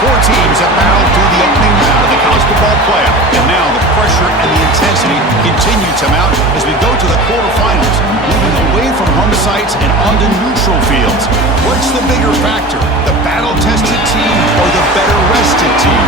Four teams have battled through the opening round of the college football playoff, and now the pressure and the intensity continue to mount as we go to the quarterfinals, moving away from home sites and onto neutral fields. What's the bigger factor, the battle-tested team or the better-rested team?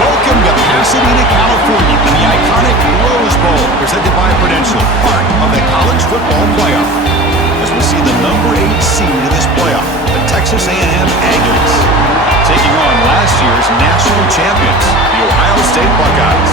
Welcome to Pasadena, California, and the iconic Rose Bowl, presented by Prudential, part of the college football playoff. As we see the number 8 seed in this playoff, the Texas A&M Aggies, taking on last year's national champions, the Ohio State Buckeyes.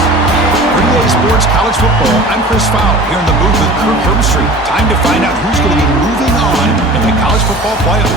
For EA Sports College Football, I'm Chris Fowler, here in the booth with Kirk Herbstreit. Time to find out who's going to be moving on in the college football playoff.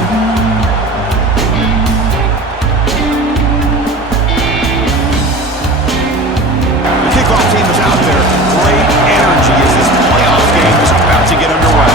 The kickoff team is out there. Great energy as this playoff game is about to get underway.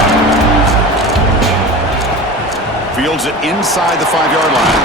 Fields it inside the 5-yard line.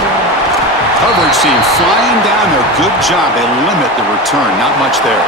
Coverage team flying down there. Good job. They limit the return. Not much there.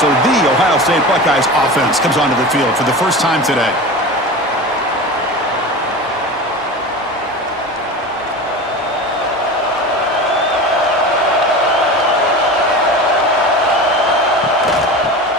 So the Ohio State Buckeyes offense comes onto the field for the first time today.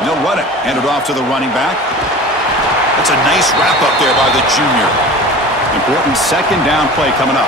They'll run it. Hand it off to the running back. That's a nice wrap up there by the junior. Important second down play coming up.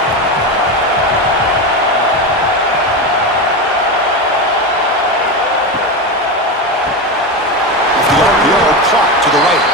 Off the RPO, clock to the right.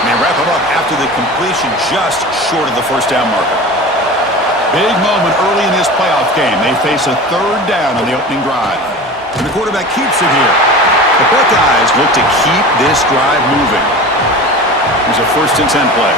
And they wrap him up after the completion just short of the first down marker. Big moment early in this playoff game. They face a third down on the opening drive. And the quarterback keeps it here. The Buckeyes look to keep this drive moving. Here's a 1st and 10 play.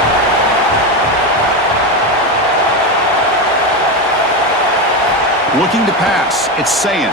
Looking to pass. It's Sayin.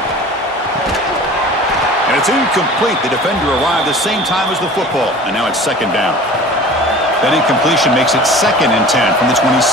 And it's incomplete. The defender arrived the same time as the football. And now it's second down. That incompletion makes it 2nd and 10 from the 26.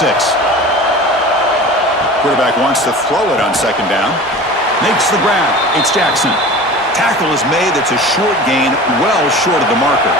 Quarterback wants to throw it on second down. Makes the grab. It's Jackson. Tackle is made. That's a short gain, well short of the marker.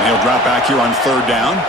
And he'll drop back here on 3rd down.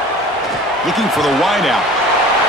Looking for the wideout.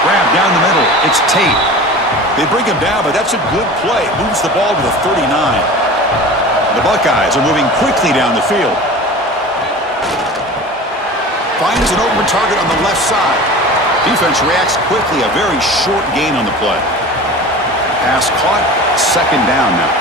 Grab down the middle. It's Tate. They bring him down, but that's a good play. Moves the ball to the 39. The Buckeyes are moving quickly down the field. Finds an open target on the left side. Defense reacts quickly. A very short gain on the play. Pass caught. Second down now.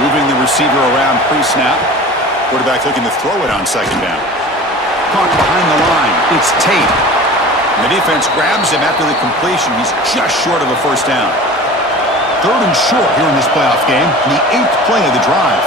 Moving the receiver around pre-snap. Quarterback looking to throw it on second down. Caught behind the line. It's Tate. And the defense grabs him after the completion. He's just short of a first down. 3rd and short here in this playoff game. The 8th play of the drive.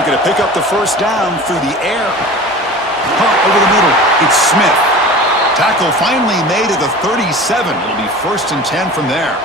Looking to pick up the first down through the air. Pump over the middle. It's Smith. Tackle finally made at the 37. It'll be 1st and 10 from there.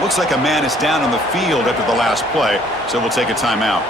Looks like a man is down on the field after the last play, so we'll take a timeout.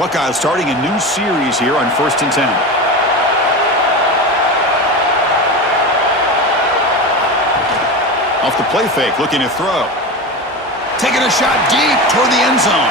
Buckeyes starting a new series here on 1st and 10. Off the play fake, looking to throw. Taking a shot deep toward the end zone.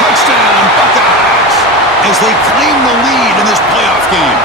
Touchdown, Buckeyes, as they claim the lead in this playoff game.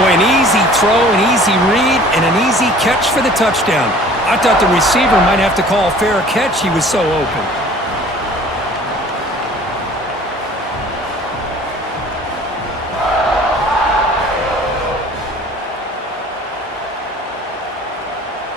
Boy, an easy throw, an easy read, and an easy catch for the touchdown. I thought the receiver might have to call a fair catch. He was so open.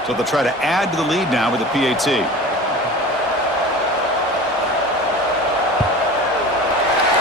So they'll try to add to the lead now with the PAT.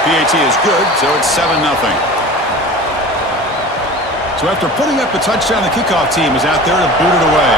PAT is good, so it's 7-0. So after putting up a touchdown, the kickoff team is out there to boot it away.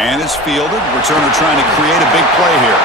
And it's fielded. Returner trying to create a big play here.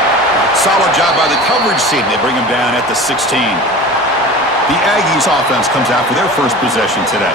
Solid job by the coverage team. They bring him down at the 16. The Aggies offense comes out for their first possession today.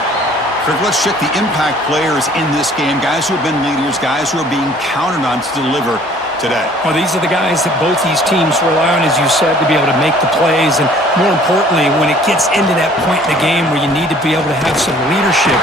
Kirk, let's check the impact players in this game. Guys who have been leaders, guys who are being counted on to deliver today. Well, these are the guys that both these teams rely on, as you said, to be able to make the plays. And more importantly, when it gets into that point in the game where you need to be able to have some leadership,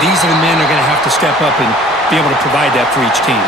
these are the men that are going to have to step up and be able to provide that for each team.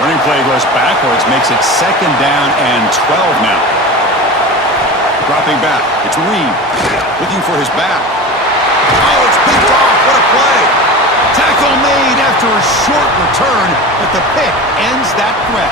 Running play goes backwards, makes it 2nd down and 12 now. Dropping back. It's Reed. Looking for his back. Oh, it's picked off. What a play. Tackle made after a short return, but the pick ends that threat.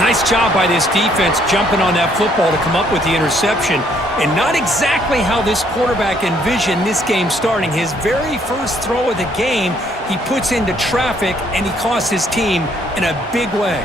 Nice job by this defense jumping on that football to come up with the interception. And not exactly how this quarterback envisioned this game starting. His very first throw of the game, he puts into traffic, and he costs his team in a big way.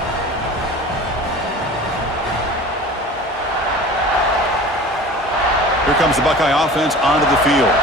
Here comes the Buckeye offense onto the field.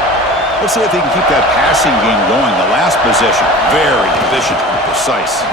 Let's see if they can keep that passing game going. The last possession, very efficient and precise.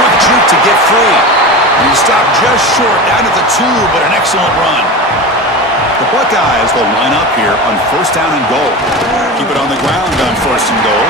Quick juke to get free. And he stopped just short, down at the 2, but an excellent run. The Buckeyes will line up here on first down and goal. Keep it on the ground on first and goal.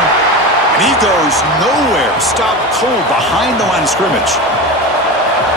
And he goes nowhere. Stopped cold behind the line of scrimmage.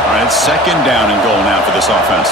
All right, second down and goal now for this offense.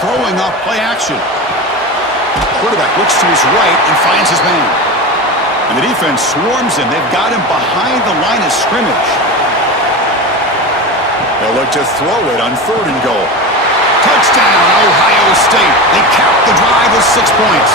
Throwing off play action. Quarterback looks to his right and finds his man. And the defense swarms him. They've got him behind the line of scrimmage. They'll look to throw it on third and goal. Touchdown, Ohio State. They cap the drive with 6 points.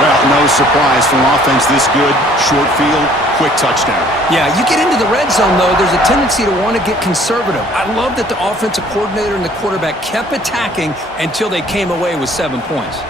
Well, no surprise from offense this good. Short field, quick touchdown. Yeah, you get into the red zone, though, there's a tendency to want to get conservative. I love that the offensive coordinator and the quarterback kept attacking until they came away with 7 points.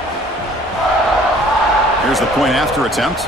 Here's the point after attempt.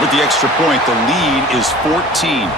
With the extra point, the lead is 14.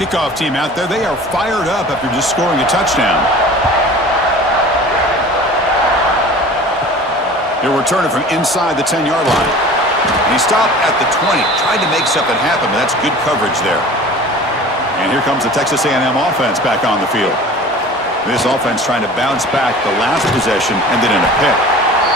Kickoff team out there, they are fired up after just scoring a touchdown. They'll return it from inside the 10-yard line. And he stopped at the 20, tried to make something happen, but that's good coverage there. And here comes the Texas A&M offense back on the field. This offense trying to bounce back the last possession and then in a pick.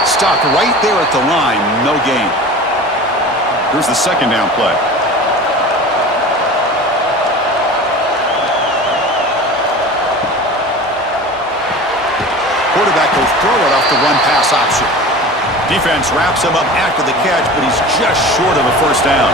Stopped right there at the line, no gain. Here's the second down play. Quarterback will throw it off the run-pass option. Defense wraps him up after the catch, but he's just short of a first down.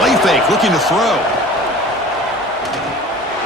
Play fake, looking to throw.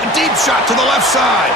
A deep shot to the left side.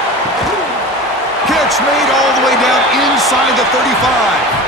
Catch made all the way down inside the 35.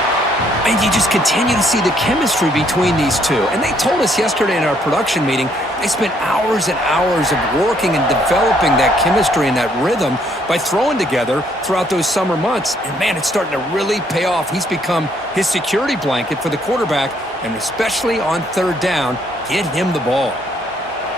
And you just continue to see the chemistry between these two. And they told us yesterday in our production meeting, they spent hours and hours of working and developing that chemistry and that rhythm by throwing together throughout those summer months. And, man, it's starting to really pay off. He's become his security blanket for the quarterback, and especially on third down, get him the ball.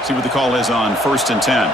See what the call is on 1st and 10.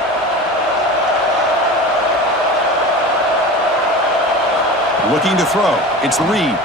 Looking to throw. It's Reed.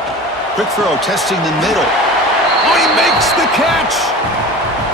Quick throw, testing the middle. Oh, he makes the catch!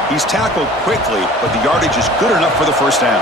He's tackled quickly, but the yardage is good enough for the first down.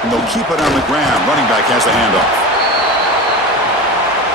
And they'll keep it on the ground. Running back has the handoff.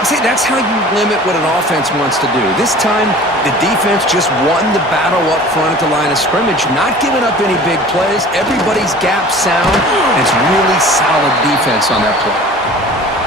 See, that's how you limit what an offense wants to do. This time, the defense just won the battle up front at the line of scrimmage, not giving up any big plays. Everybody's gap sound, and it's really solid defense on that play.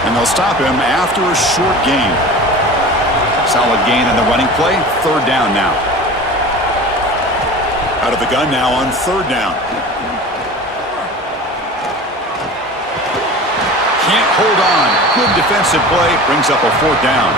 And they'll stop him after a short gain. Solid gain in the running play. Third down now. Out of the gun now on third down. Can't hold on. Good defensive play. Brings up a fourth down.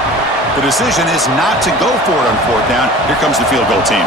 The decision is not to go for it on fourth down. Here comes the field goal team.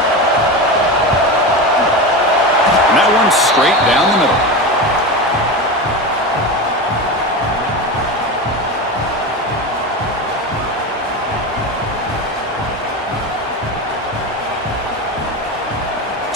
And that one's straight down the middle.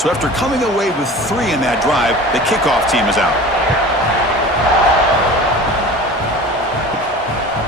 So after coming away with 3 in that drive, the kickoff team is out.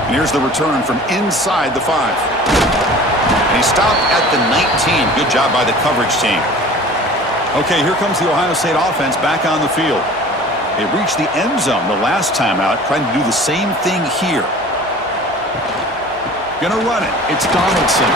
And here's the return from inside the 5. And he stopped at the 19. Good job by the coverage team. Okay, here comes the Ohio State offense back on the field. They reached the end zone the last time out, trying to do the same thing here. Gonna run it. It's Donaldson.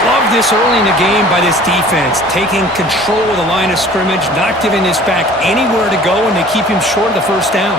Love this early in the game by this defense, taking control of the line of scrimmage, not giving this back anywhere to go, and they keep him short of the first down.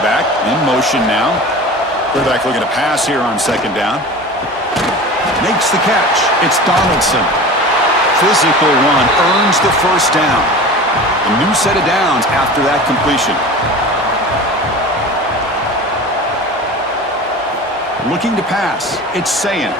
Back in motion now. Quarterback looking to pass here on second down. Makes the catch. It's Donaldson. Physical run earns the first down. A new set of downs after that completion. Looking to pass. It's Sayan.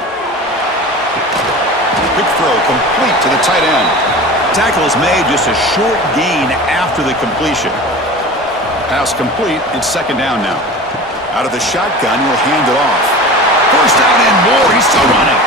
Quick throw complete to the tight end. Tackle is made, just a short gain after the completion. Pass complete. It's second down now. Out of the shotgun, he'll hand it off. First down and more. He's still running.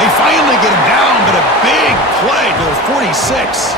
They finally get him down, but a big play to the 46.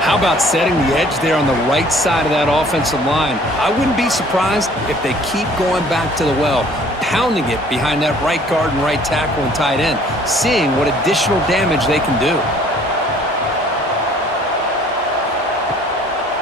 How about setting the edge there on the right side of that offensive line? I wouldn't be surprised if they keep going back to the well, pounding it behind that right guard and right tackle and tight end, seeing what additional damage they can do.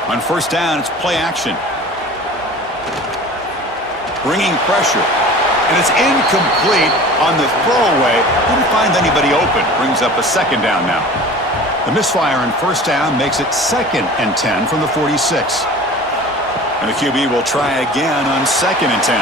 On first down, it's play action. Bringing pressure. And it's incomplete on the throwaway. Didn't find anybody open. Brings up a second down now. The misfire on first down makes it 2nd and 10 from the 46. And the QB will try again on 2nd and 10.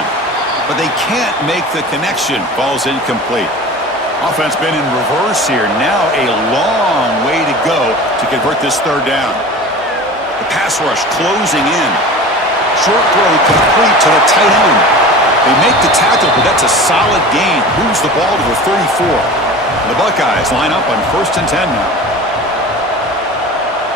But they can't make the connection. Ball's incomplete. Offense been in reverse here. Now a long way to go to convert this third down. The pass rush closing in. Short throw complete to the tight end. They make the tackle, but that's a solid gain. Moves the ball to the 34. The Buckeyes line up on 1st and 10 now.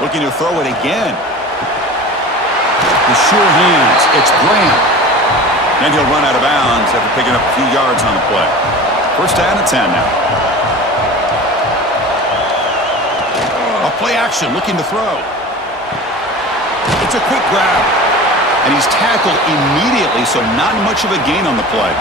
Looking to throw it again. The sure hands. It's Graham. And he'll run out of bounds after picking up a few yards on the play. First down and 10 now. A play action, looking to throw. It's a quick grab. And he's tackled immediately, so not much of a gain on the play.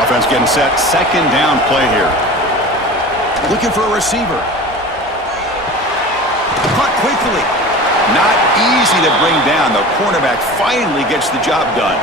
Offense getting set. Second down play here. Looking for a receiver. Caught quickly. Not easy to bring down. The cornerback finally gets the job done.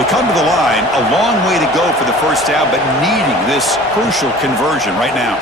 They come to the line. A long way to go for the first down, but needing this crucial conversion right now.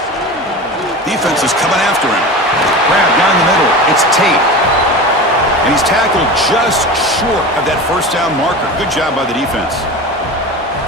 Defense is coming after him. Grab down the middle. It's Tate. And he's tackled just short of that first down marker. Good job by the defense.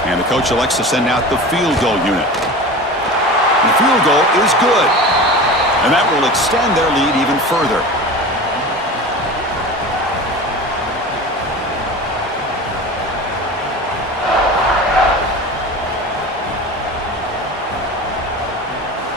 And the coach elects to send out the field goal unit. And the field goal is good. And that will extend their lead even further.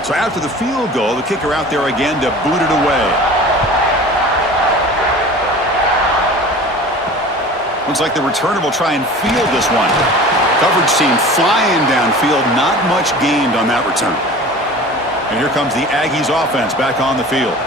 So after the field goal, the kicker out there again to boot it away. Looks like the returner will try and field this one. Coverage team flying downfield. Not much gained on that return. And here comes the Aggies offense back on the field.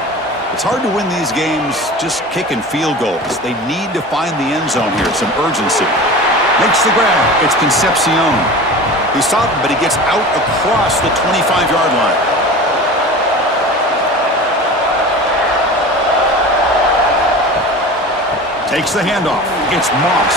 It's hard to win these games just kicking field goals. They need to find the end zone here. Some urgency. Makes the grab. It's Concepcion. He stopped, but he gets out across the 25-yard line. Takes the handoff. It's Moss.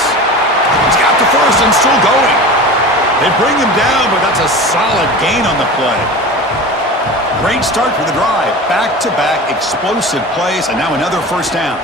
He's got the first and still going. They bring him down, but that's a solid gain on the play. Great start for the drive. Back-to-back explosive plays, and now another first down.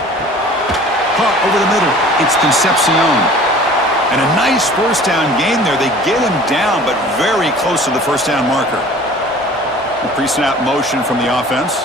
Caught over the middle. It's Concepcion. And a nice first down gain there. They get him down, but very close to the first down marker. The pre-snap motion from the offense.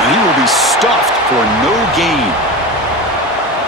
And he will be stuffed for no gain.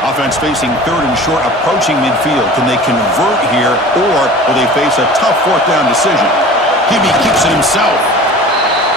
Offense facing 3rd and short, approaching midfield. Can they convert here, or will they face a tough 4th down decision? Hibby keeps it himself.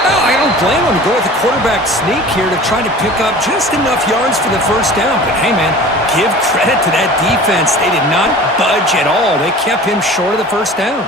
Well, I don't blame him to go with the quarterback sneak here to try to pick up just enough yards for the first down. But hey, man, give credit to that defense. They did not budge at all. They kept him short of the first down.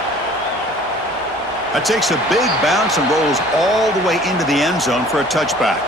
That takes a big bounce and rolls all the way into the end zone for a touchback.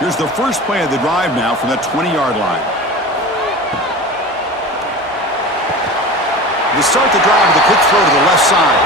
Here's the first play of the drive now from that 20-yard line. To start the drive with a quick throw to the left side.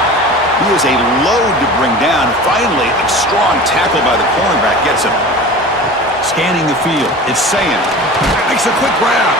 He is a load to bring down. Finally, a strong tackle by the cornerback gets him. Scanning the field, it's Sayan. Makes a quick grab.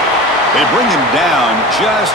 They bring him down just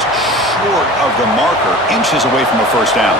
short of the marker, inches away from a first down.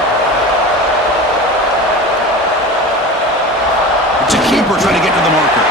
It's a keeper trying to get to the marker.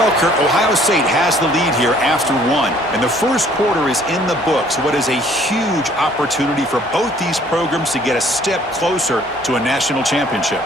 Well, Kurt, Ohio State has the lead here after one, and the first quarter is in the books. What is a huge opportunity for both these programs to get a step closer to a national championship.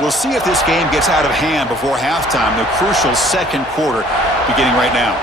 We'll see if this game gets out of hand before halftime, the crucial second quarter beginning right now.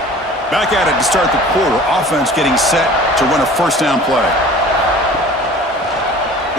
Back at it to start the quarter. Offense getting set to run a first down play.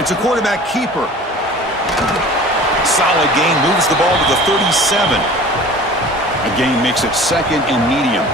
It's a quarterback keeper. Solid gain, moves the ball to the 37. A gain makes it second and medium.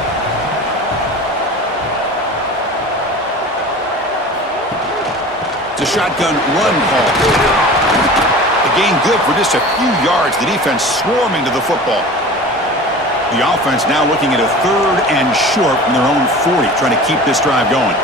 It's a shotgun run call. The gain good for just a few yards. The defense swarming to the football. The offense now looking at a third and short from their own 40, trying to keep this drive going.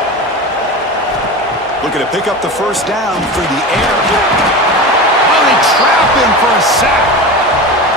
Looking to pick up the first down through the air. Oh, they trap him for a sack.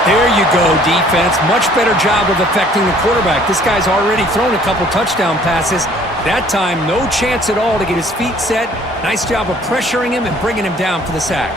There you go, defense. Much better job of affecting the quarterback. This guy's already thrown a couple touchdown passes. That time, no chance at all to get his feet set. Nice job of pressuring him and bringing him down for the sack.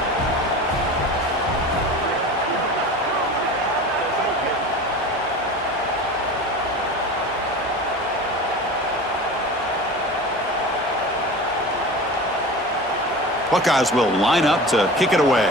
Buckeyes will line up to kick it away.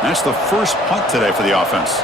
That's the first punt today for the offense.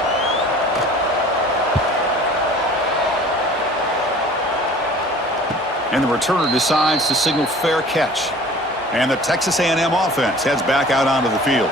And the returner decides to signal fair catch. And the Texas A&M offense heads back out onto the field.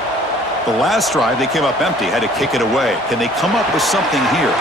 The last drive, they came up empty, had to kick it away. Can they come up with something here?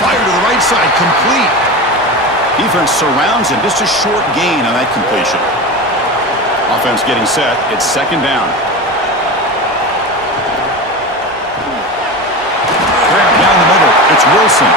Fire to the right side, complete. Defense surrounds him, just a short gain on that completion. Offense getting set. It's second down. Grab down the middle. It's Wilson.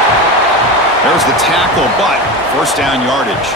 There's the tackle, but first down yardage.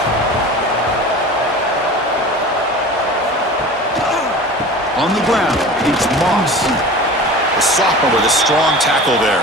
On the ground, it's Moss. The sophomore with a strong tackle there.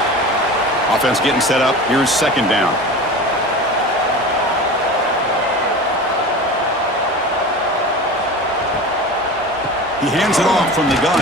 Offense getting set up. Here's second down. He hands it off from the gun.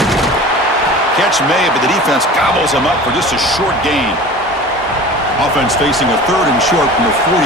Catch made, but the defense gobbles him up for just a short gain. Offense facing a third and short from the 41.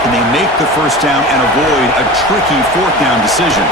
Can they make the first down and avoid a tricky fourth down decision?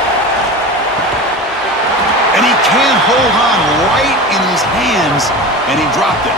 And he can hold on right in his hands, and he dropped it.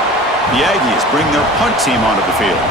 The Aggies bring their punt team onto the field.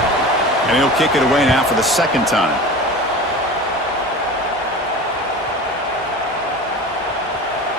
And he'll kick it away now for the second time.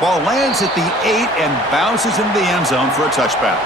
Ball lands at the 8 and bounces into the end zone for a touchback.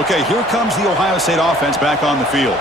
Okay, here comes the Ohio State offense back on the field.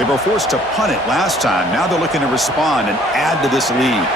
They were forced to punt it last time. Now they're looking to respond and add to this lead.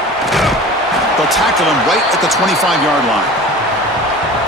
They'll tackle him right at the 25-yard line.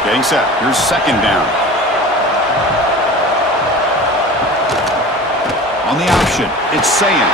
Getting set. Here's second down. On the option, it's Sayin.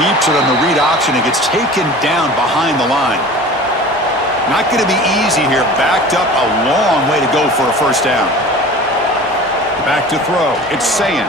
Keeps it on the read option and gets taken down behind the line. Not going to be easy here. Backed up a long way to go for a first down. Back to throw. It's Sayin.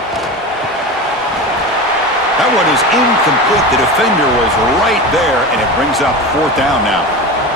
That one is incomplete. The defender was right there, and it brings up fourth down now.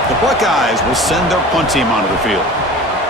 The Buckeyes will send their punt team onto the field.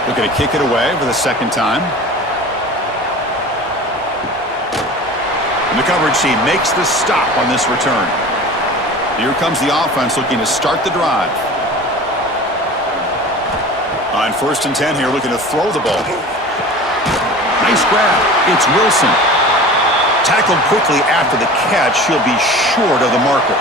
Looking to kick it away for the second time. And the coverage team makes the stop on this return. Here comes the offense looking to start the drive. On first and 10 here, looking to throw the ball. Nice grab. It's Wilson. Tackled quickly after the catch. He'll be short of the marker.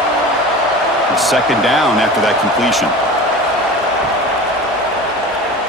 A second down after that completion.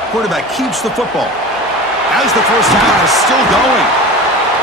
Quarterback keeps the football. As the first down is still going.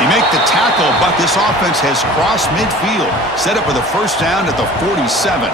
They make the tackle, but this offense has crossed midfield. Set up for the first down at the 47.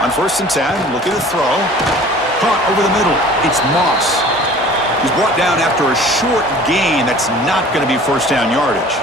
On first and 10, looking to throw. Caught over the middle. It's Moss. He's brought down after a short gain. That's not going to be first down yardage.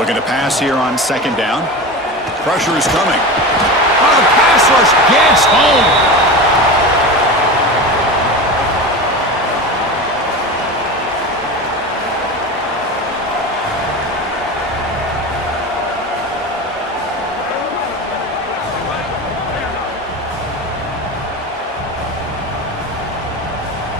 Looking to pass here on second down. Pressure is coming. Oh, the pass rush gets home.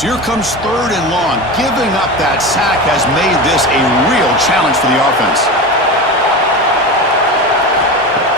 So here comes 3rd and long. Giving up that sack has made this a real challenge for the offense.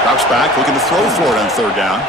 Drops back, looking to throw for it on 3rd down.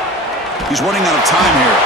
He's running out of time here.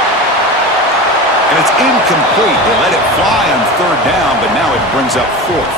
And it's incomplete. They let it fly on 3rd down, but now it brings up 4th.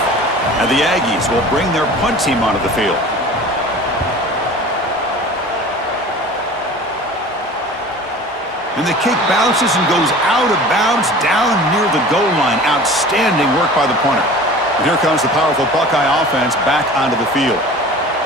And the Aggies will bring their punt team onto the field. And the kick bounces and goes out of bounds down near the goal line. Outstanding work by the punter. And here comes the powerful Buckeye offense back onto the field.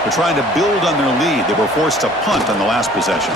They're trying to build on their lead. They were forced to punt on the last possession.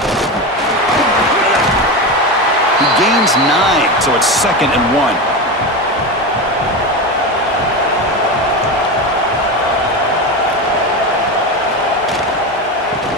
He gains 9, so it's 2nd and 1.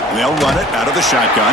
And they'll run it out of the shotgun.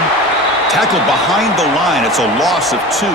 Tackled behind the line. It's a loss of 2.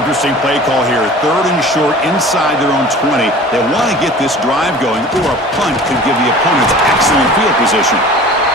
Interesting play call here. 3rd and short inside their own 20. They want to get this drive going, or a punt could give the opponents excellent field position.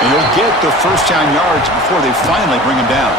And they'll get their first down yards before they finally bring him down.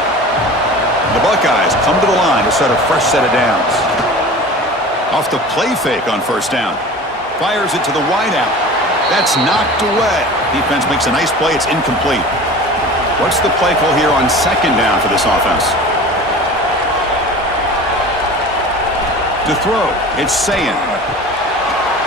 The Buckeyes come to the line to set a fresh set of downs. Off the play fake on 1st down. Fires it to the wideout. That's knocked away. Defense makes a nice play. It's incomplete. What's the play call here on 2nd down for this offense? To throw, it's Sayin.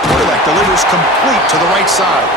Quarterback delivers complete to the right side.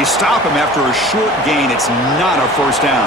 They stop him after a short gain. It's not a 1st down.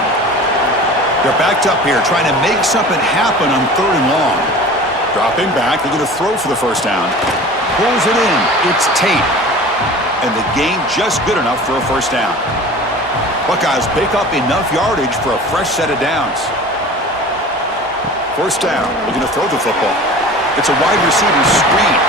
They're backed up here, trying to make something happen on 3rd and long. Dropping back, looking to throw for the 1st down. Pulls it in. It's Tate. And the gain just good enough for a 1st down. Buckeyes pick up enough yardage for a fresh set of downs. 1st down, looking to throw the football. It's a wide receiver screen.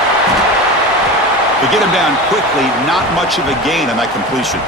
They get him down quickly, not much of a gain on that completion.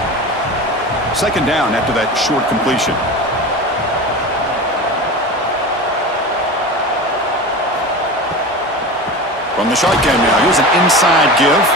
2nd down after that short completion. From the shotgun now, here's an inside give.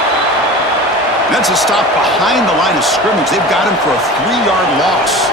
That's a stop behind the line of scrimmage. They've got him for a 3-yard loss.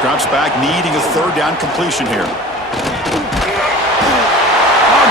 Drops back, needing a 3rd down completion here. Oh,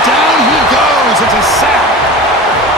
down he goes. It's a sack.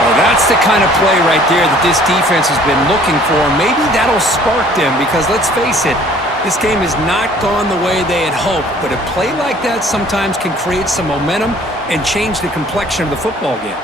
Well, that's the kind of play right there that this defense has been looking for. Maybe that'll spark them because, let's face it, this game has not gone the way they had hoped. But a play like that sometimes can create some momentum and change the complexion of the football game.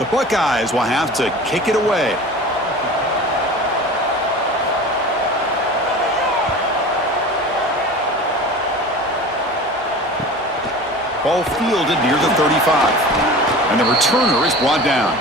The Buckeyes will have to kick it away. Ball fielded near the 35. And the returner is brought down.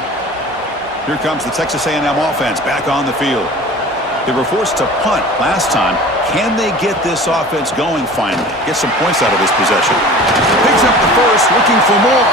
Here comes the Texas A&M offense back on the field. They were forced to punt last time. Can they get this offense going finally? Get some points out of this possession. Picks up the first, looking for more.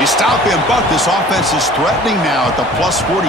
They stop him, but this offense is threatening now at the plus 43.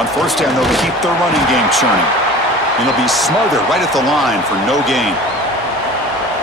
On 1st down, they'll keep their running game churning. And they'll be smothered right at the line for no gain.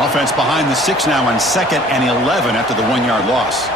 Offense behind the 6 now on 2nd and 11 after the 1-yard loss.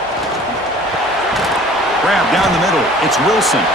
Grab down the middle. It's Wilson.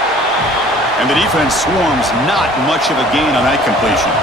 And the defense swarms, not much of a gain on that completion.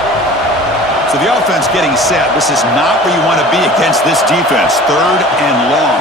So the offense getting set. This is not where you want to be against this defense. 3rd and long.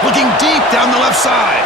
Looking deep down the left side.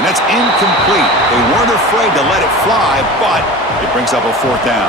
And that's incomplete. They weren't afraid to let it fly, but it brings up a 4th down.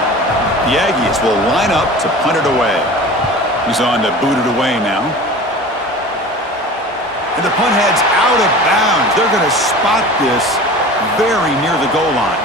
The Aggies will line up to punt it away. He's on to boot it away now. And the punt heads out of bounds. They're going to spot this very near the goal line.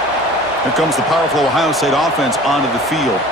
Here comes the powerful Ohio State offense onto the field.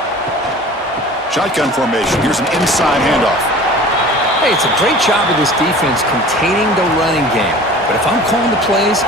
Shotgun formation. Here's an inside handoff. Hey, it's a great job of this defense containing the running game. But if I'm calling the plays,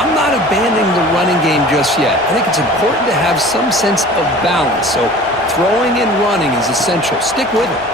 I'm not abandoning the running game just yet. I think it's important to have some sense of balance. So throwing and running is essential. Stick with it.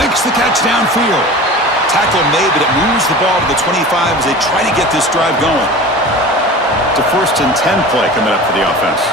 Makes the catch downfield. Tackle made, but it moves the ball to the 25 as they try to get this drive going. It's a 1st and 10 play coming up for the offense.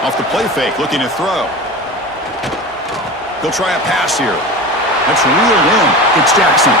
Off the play fake, looking to throw. He'll try a pass here. That's reeled in. It's Jackson.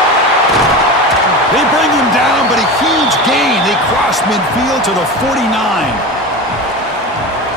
They bring him down, but a huge gain. They cross midfield to the 49.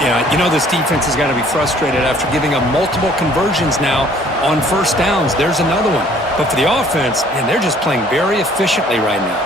Yeah, you know this defense has got to be frustrated after giving up multiple conversions now on first downs. There's another one. But for the offense, man, they're just playing very efficiently right now.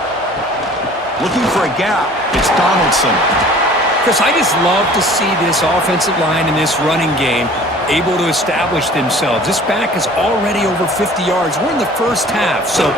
Looking for a gap. It's Donaldson. Chris, I just love to see this offensive line in this running game able to establish themselves. This back is already over 50 yards. We're in the first half, so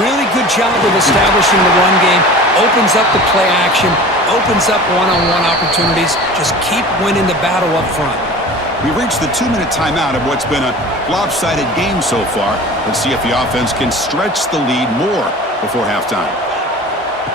really good job of establishing the run game. Opens up the play action, opens up one-on-one opportunities. Just keep winning the battle up front. We reached the 2-minute timeout of what's been a lopsided game so far. Let's see if the offense can stretch the lead more before halftime.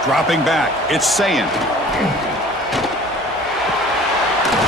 Dropping back, it's Sayin.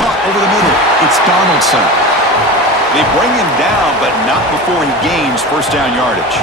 Caught over the middle, it's Donaldson. They bring him down, but not before he gains first down yardage.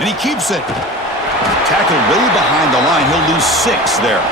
And he keeps it. Tackled way behind the line. He'll lose 6 there.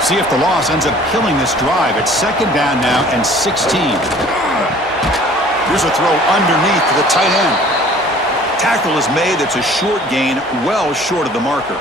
See if the loss ends up killing this drive. It's second down now and 16. Here's a throw underneath to the tight end. Tackle is made. That's a short gain, well short of the marker.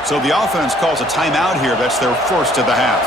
So the offense calls a timeout here. That's their first of the half.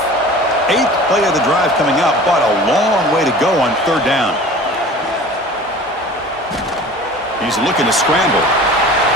8th play of the drive coming up, but a long way to go on third down. He's looking to scramble.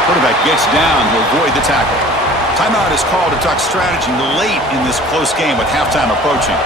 Quarterback gets down to avoid the tackle. Timeout is called to talk strategy late in this close game with halftime approaching.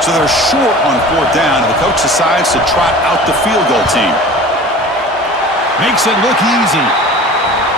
So they're short on fourth down, and the coach decides to trot out the field goal team. Makes it look easy,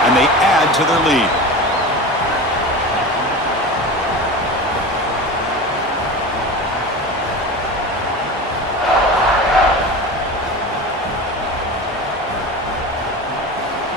and they add to their lead.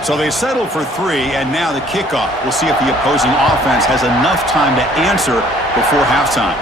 So they settle for 3, and now the kickoff. We'll see if the opposing offense has enough time to answer before halftime.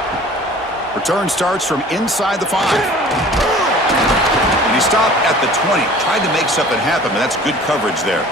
Return starts from inside the 5. And he stopped at the 20. Tried to make something happen, but that's good coverage there.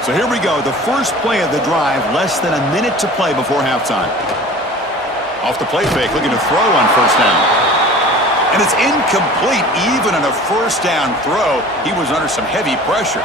So here we go. The first play of the drive, less than a minute to play before halftime. Off the play fake, looking to throw on first down. And it's incomplete. Even on a first down throw, he was under some heavy pressure.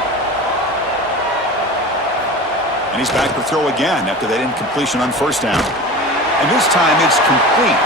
And he's back to throw again after that incompletion on first down. And this time it's complete.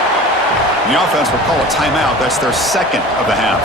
The offense will call a timeout. That's their second of the half.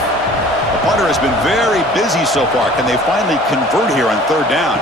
The punter has been very busy so far. Can they finally convert here on third down?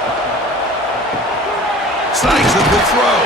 Snags a good throw.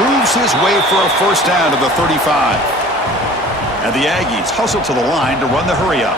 Moves his way for a first down to the 35. And the Aggies hustle to the line to run the hurry up.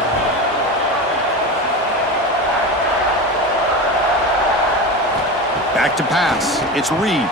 Back to pass. It's Reed.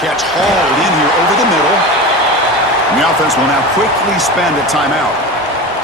Catch hauled in here over the middle. And the offense will now quickly spend a timeout.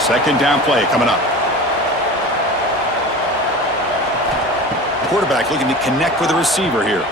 Second down play coming up. Quarterback looking to connect with the receiver here.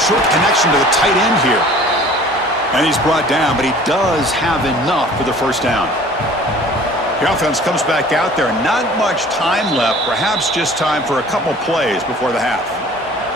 Short connection to the tight end here. And he's brought down, but he does have enough for the first down. The offense comes back out there. Not much time left. Perhaps just time for a couple plays before the half.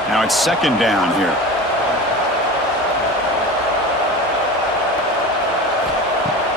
Now it's second down here.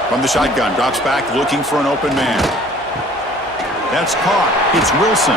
From the shotgun, drops back looking for an open man. That's caught. It's Wilson.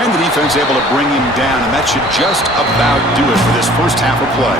And the defense able to bring him down, and that should just about do it for this first half of play.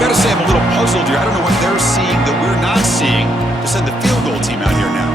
Got to say I'm a little puzzled here. I don't know what they're seeing that we're not seeing to send the field goal team out here now.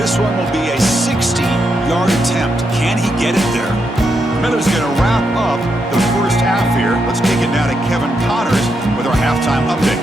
This one will be a 60-yard attempt. Can he get it there? Miller's going to wrap up the first half here. Let's kick it now to Kevin Connors with our halftime update.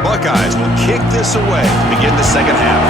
Buckeyes will kick this away to begin the second half.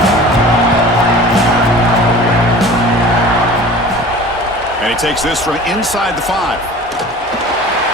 And he takes this from inside the 5.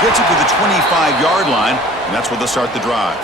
Gets it to the 25-yard line, and that's where they'll start the drive.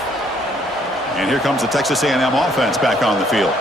And here comes the Texas A&M offense back on the field.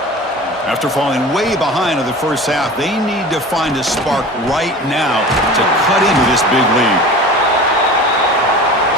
After falling way behind in the first half, they need to find a spark right now to cut into this big lead.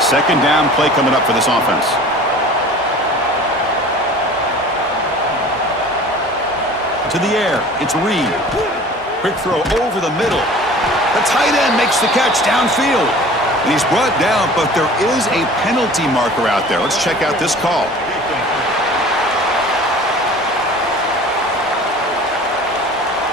Second down play coming up for this offense. To the air, it's Reed. Quick throw over the middle. The tight end makes the catch downfield. And he's brought down, but there is a penalty marker out there. Let's check out this call.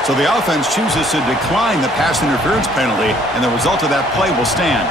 So the offense chooses to decline the pass interference penalty, and the result of that play will stand.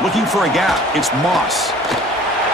Looking for a gap, it's Moss.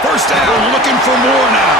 First down, looking for more now.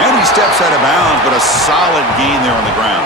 And he steps out of bounds, but a solid gain there on the ground.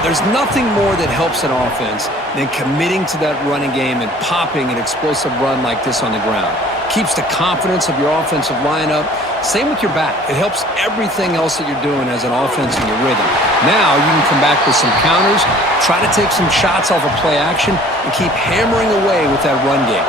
There's nothing more that helps an offense than committing to that running game and popping an explosive run like this on the ground. Keeps the confidence of your offensive line up. Same with your back. It helps everything else that you're doing as an offense in your rhythm. Now you can come back with some counters, try to take some shots off of play action, and keep hammering away with that run game.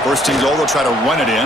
First and goal, they'll try to run it in.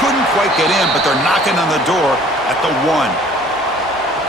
Couldn't quite get in, but they're knocking on the door at the 1.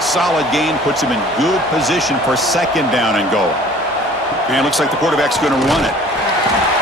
Solid gain puts him in good position for second down and goal. And it looks like the quarterback's going to run it.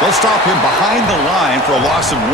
They'll stop him behind the line for a loss of 1.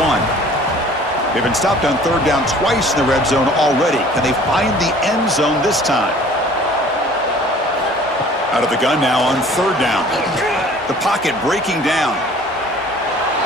They've been stopped on third down twice in the red zone already. Can they find the end zone this time? Out of the gun now on third down. The pocket breaking down.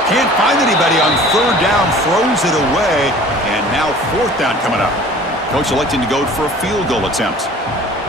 Can't find anybody on third down, throws it away, and now fourth down coming up. Coach electing to go for a field goal attempt.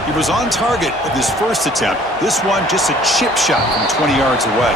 He was on target with his first attempt. This one just a chip shot from 20 yards away.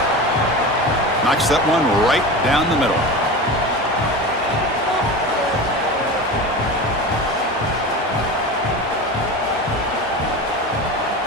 Knocks that one right down the middle.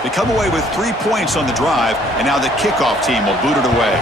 They come away with 3 points on the drive, and now the kickoff team will boot it away.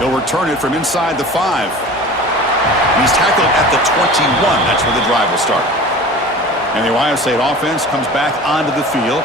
He'll return it from inside the 5. He's tackled at the 21. That's where the drive will start. And the Ohio State offense comes back onto the field.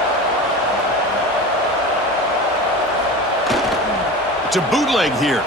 It's a bootleg here.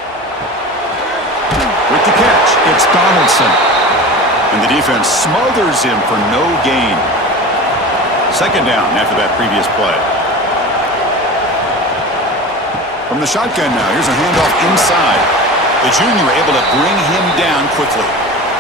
With the catch, it's Donaldson. And the defense smothers him for no gain. Second down after that previous play. From the shotgun now, here's a handoff inside. The junior able to bring him down quickly.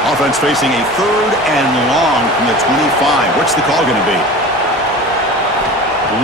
Offense facing a third and long from the 25. What's the call going to be?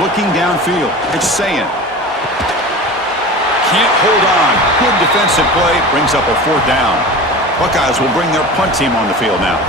Looking downfield. It's Sayin. Can't hold on. Good defensive play. Brings up a fourth down. Buckeyes will bring their punt team on the field now.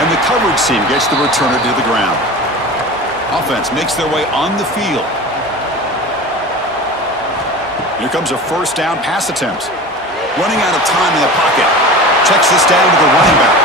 And the coverage team gets the returner to the ground. Offense makes their way on the field. Here comes a first down pass attempt. Running out of time in the pocket. Checks this down to the running back.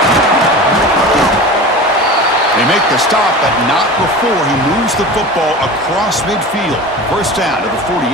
They make the stop, but not before he moves the football across midfield. First down to the 48.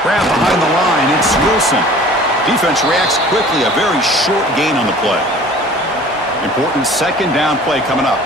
Grab behind the line, it's Wilson. Defense reacts quickly, a very short gain on the play. Important second down play coming up.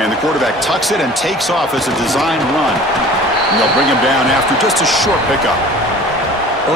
And the quarterback tucks it and takes off as a designed run. And they'll bring him down after just a short pickup.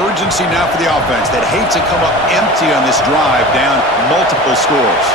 Urgency now for the offense that hate to come up empty on this drive, down multiple scores.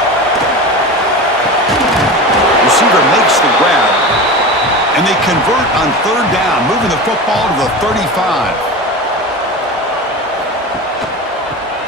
Receiver makes the grab, and they convert on third down, moving the football to the 35.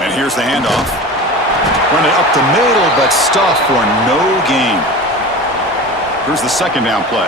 And here's the handoff. Run it up the middle, but stuffed for no gain. Here's the second down play.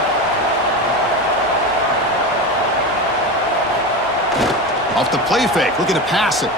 Off the play fake, looking to pass it.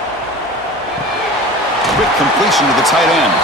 Quick completion to the tight end.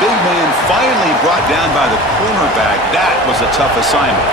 Big man finally brought down by the cornerback. That was a tough assignment.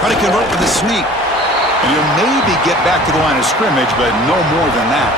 Try to convert with a sneak. And he'll maybe get back to the line of scrimmage, but no more than that.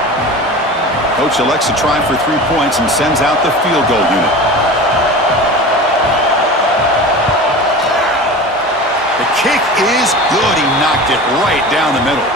Coach elects to try for 3 points and sends out the field goal unit. The kick is good. He knocked it right down the middle.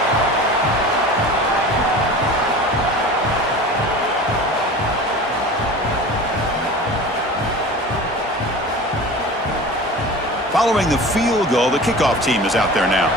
Following the field goal, the kickoff team is out there now.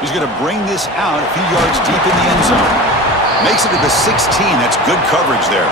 He's going to bring this out a few yards deep in the end zone. Makes it to the 16. That's good coverage there.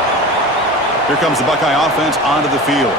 Here comes the Buckeye offense onto the field.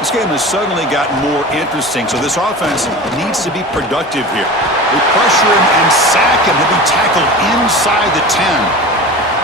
This game has suddenly gotten more interesting, so this offense needs to be productive here. They pressure him and sack him. He'll be tackled inside the 10.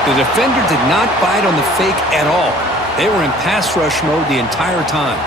The defender did not bite on the fake at all. They were in pass rush mode the entire time.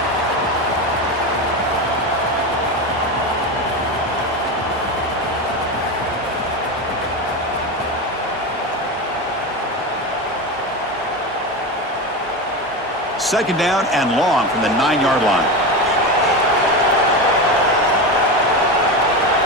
Second down and long from the 9-yard line.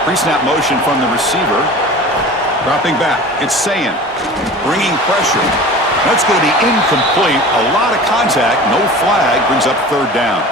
Pre-snap motion from the receiver. Dropping back. It's Sayin. Bringing pressure. That's going to be incomplete. A lot of contact. No flag. Brings up third down.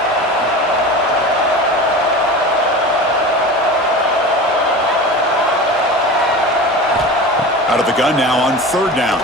Out of the gun now on third down.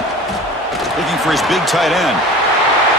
Looking for his big tight end.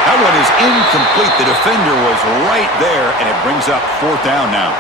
That one is incomplete. The defender was right there, and it brings up fourth down now.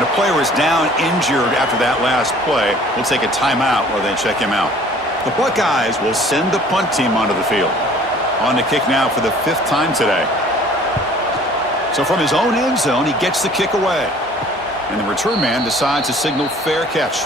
And a player is down injured after that last play. We'll take a timeout while they check him out. The Buckeyes will send the punt team onto the field. On to kick now for the 5th time today. So from his own end zone, he gets the kick away. And the return man decides to signal fair catch.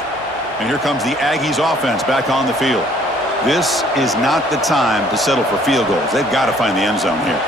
And here comes the Aggies offense back on the field. This is not the time to settle for field goals. They've got to find the end zone here.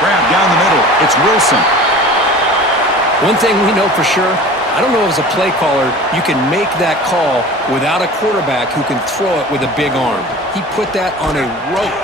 Grab down the middle. It's Wilson. One thing we know for sure, I don't know as a play caller, you can make that call without a quarterback who can throw it with a big arm. He put that on a rope.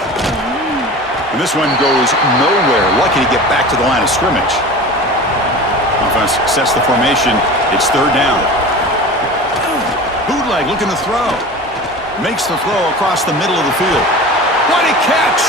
And this one goes nowhere. Lucky to get back to the line of scrimmage. Offense sets the formation. It's third down. Bootleg looking to throw. Makes the throw across the middle of the field. What a catch!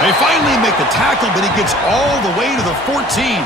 They finally make the tackle, but he gets all the way to the 14.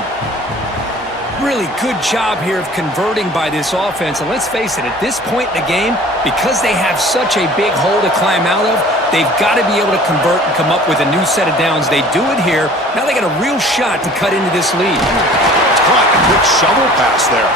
Really good job here of converting by this offense. And let's face it, at this point in the game, because they have such a big hole to climb out of, they've got to be able to convert and come up with a new set of downs. They do it here. Now they got a real shot to cut into this lead. It's caught. A quick shovel pass there.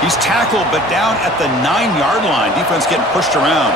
He's tackled, but down at the 9-yard line. Defense getting pushed around.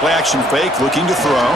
Play action fake, looking to throw.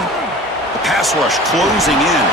The pass rush closing in.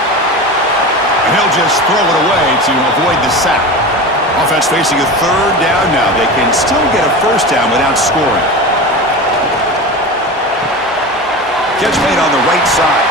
And he'll just throw it away to avoid the sack. Offense facing a third down now. They can still get a first down without scoring. Catch made on the right side.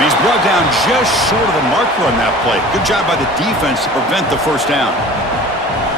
And he's brought down just short of the marker on that play. Good job by the defense to prevent the first down.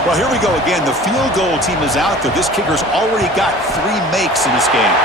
Well, here we go again. The field goal team is out there. This kicker's already got 3 makes in this game.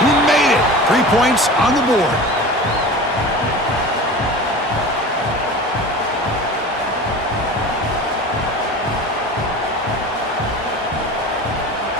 He made it. 3 points on the board.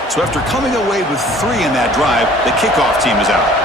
So after coming away with 3 in that drive, the kickoff team is out.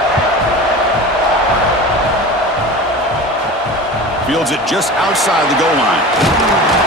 Fields it just outside the goal line.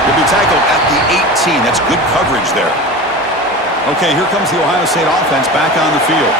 He'll be tackled at the 18. That's good coverage there. Okay, here comes the Ohio State offense back on the field.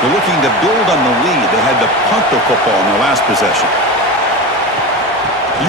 They're looking to build on the lead. They had to punt the football in their last possession.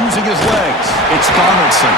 Using his legs, it's Donaldson.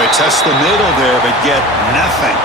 They test the middle there, but get nothing.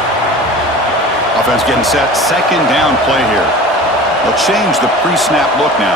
Offense getting set. Second down play here. They'll change the pre-snap look now.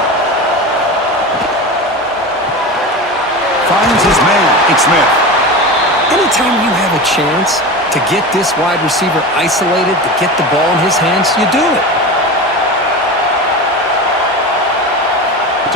Finds his man. It's Smith. Anytime you have a chance to get this wide receiver isolated, to get the ball in his hands, you do it.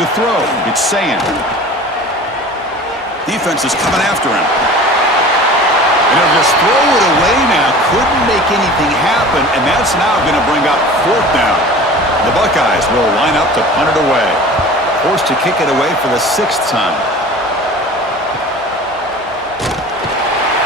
To throw, it's Sayin. Defense is coming after him. And he'll just throw it away now. Couldn't make anything happen, and that's now going to bring up fourth down. The Buckeyes will line up to punt it away. Forced to kick it away for the 6th time.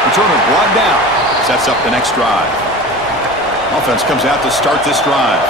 Returner brought down. Sets up the next drive. Offense comes out to start this drive.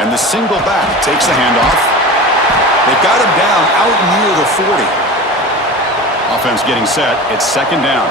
And the single back takes the handoff. They've got him down out near the 40. Offense getting set. It's second down.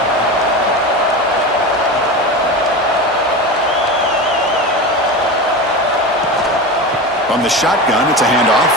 From the shotgun, it's a handoff.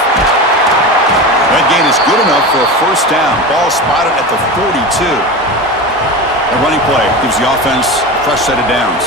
That gain is good enough for a first down. Ball spotted at the 42. A running play gives the offense a fresh set of downs.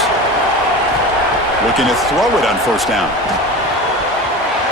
Looking to throw it on first down.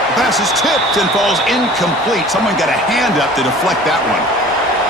The pass is tipped and falls incomplete. Someone got a hand up to deflect that one.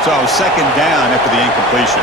So second down after the incompletion.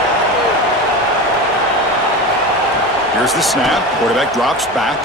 Here's the snap. Quarterback drops back.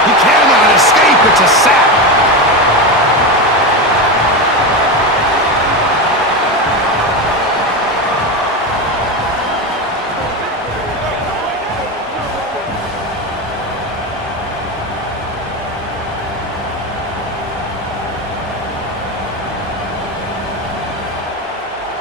He cannot escape. It's a sack.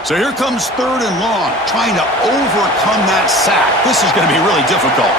So here comes third and long, trying to overcome that sack. This is going to be really difficult.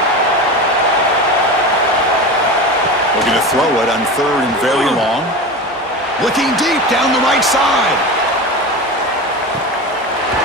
Looking to throw it on third and very long. Looking deep down the right side.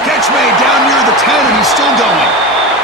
Catch made down near the 10, and he's still going.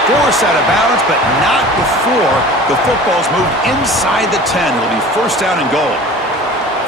Forced out of bounds, but not before the football's moved inside the 10. It'll be first down and goal.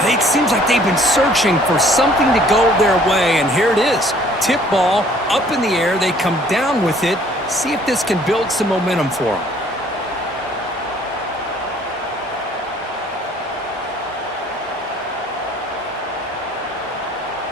It seems like they've been searching for something to go their way, and here it is. Tip ball up in the air. They come down with it. See if this can build some momentum for them.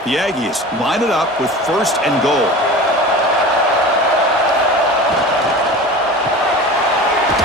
The Aggies line it up with first and goal.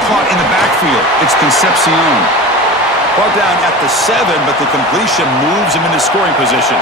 Caught in the backfield. It's Concepcion. Brought down at the 7, but the completion moves him into scoring position.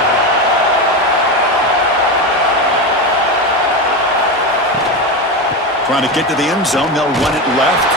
Trying to get to the end zone. They'll run it left.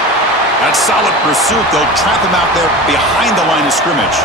That's solid pursuit. They'll trap him out there behind the line of scrimmage.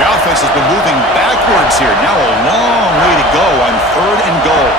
The offense has been moving backwards here. Now a long way to go on third and goal.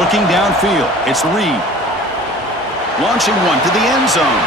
Looking downfield. It's Reed. Launching one to the end zone.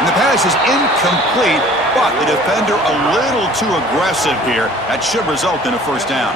And the pass is incomplete, but the defender a little too aggressive here. That should result in a first down.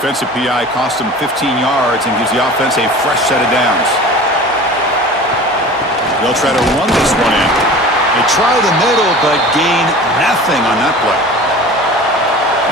Defensive PI cost him 15 yards and gives the offense a fresh set of downs. They'll try to run this one in. They try the middle, but gain nothing on that play.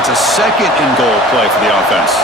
It's a second and goal play for the offense.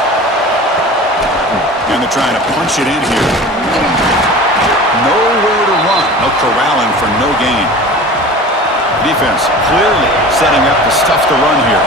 And they're trying to punch it in here. Nowhere to run. No corralling for no gain. Defense clearly setting up the stuff to run here.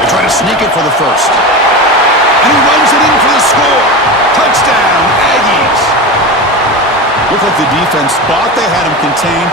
They try to sneak it for the first. And he runs it in for the score. Touchdown, Aggies. Looked like the defense thought they had him contained.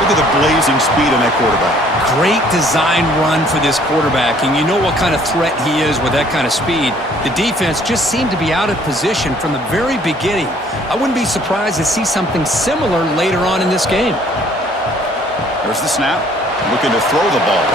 Look at the blazing speed on that quarterback. Great design run for this quarterback, and you know what kind of threat he is with that kind of speed. The defense just seemed to be out of position from the very beginning. I wouldn't be surprised to see something similar later on in this game. There's the snap. Looking to throw the ball.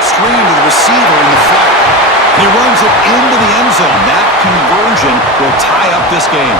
Screen to the receiver in the flat. He runs it into the end zone. That conversion will tie up this game.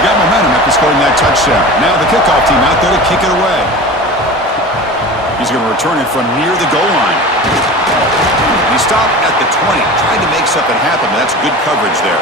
Got momentum after scoring that touchdown. Now the kickoff team out there to kick it away. He's going to return it from near the goal line. He stopped at the 20, trying to make something happen, but that's good coverage there.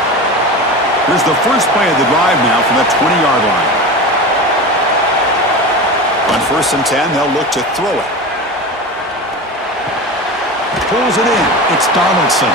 Here's the first play of the drive now from that 20-yard line. On first and 10, they'll look to throw it. Pulls it in. It's Donaldson.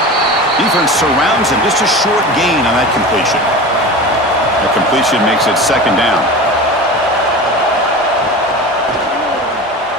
Defense surrounds him. Just a short gain on that completion. That completion makes it second down.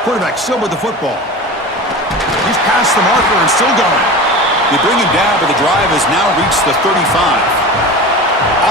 Quarterback still with the football. He's past the marker and still going. They bring him down, but the drive has now reached the 35.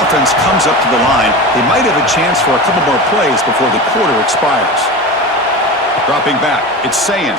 Offense comes up to the line. They might have a chance for a couple more plays before the quarter expires. Dropping back, it's Sayin.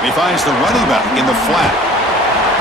He finds the running back in the flat.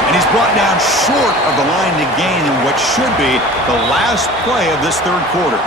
And he's brought down short of the line to gain in what should be the last play of this third quarter.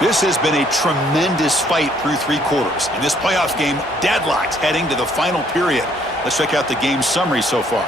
This has been a tremendous fight through three quarters. In this playoff game, deadlocked heading to the final period. Let's check out the game summary so far.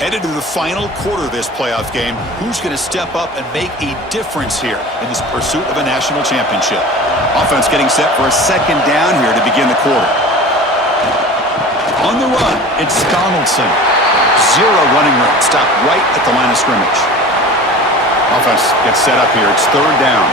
Headed to the final quarter of this playoff game, who's going to step up and make a difference here in this pursuit of a national championship? Offense getting set for a second down here to begin the quarter. On the run, it's Donaldson. Zero running room. Stopped right at the line of scrimmage. Offense gets set up here. It's third down.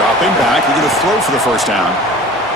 Dropping back. They're going to throw for the first down.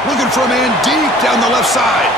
Looking for a man deep down the left side.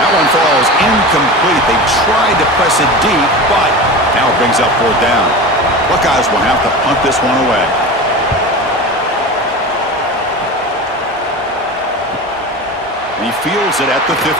That one falls incomplete. They tried to press it deep, but now it brings up fourth down. Buckeyes will have to punt this one away. And he fields it at the 15.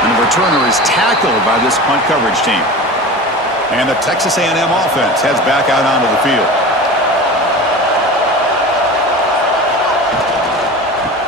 And the returner is tackled by this punt coverage team. And the Texas A&M offense heads back out onto the field.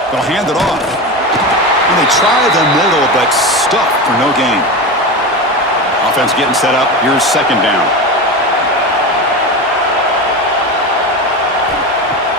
They'll hand it off. And they try the middle, but stuck for no gain. Offense getting set up. Here's second down.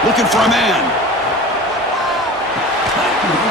Looking for a man.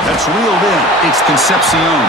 That's reeled in. It's Concepcion.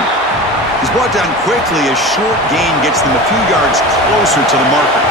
He's brought down quickly. A short gain gets them a few yards closer to the marker.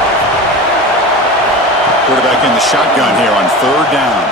Quarterback in the shotgun here on third down.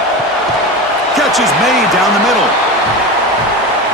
Catch is made down the middle.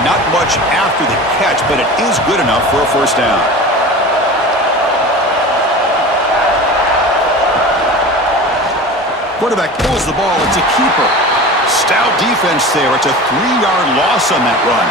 Not much after the catch, but it is good enough for a first down. Quarterback pulls the ball. It's a keeper. Stout defense there. It's a 3-yard loss on that run.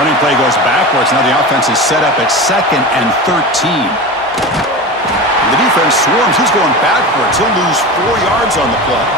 Running play goes backwards. Now the offense is set up at 2nd and 13. And the defense swarms. He's going backwards. He'll lose 4 yards on the play.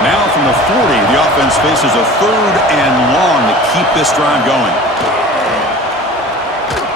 Now from the 40, the offense faces a 3rd and long to keep this drive going.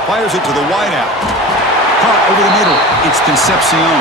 Fires it to the wideout. Caught over the middle. It's Concepcion.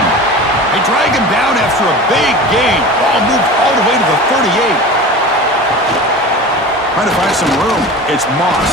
They drag him down after a big gain. Ball moved all the way to the 38. Trying to find some room. It's Moss.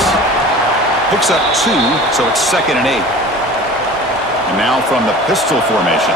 Picks up 2, so it's 2nd and 8. And now from the pistol formation.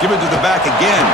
Give it to the back again.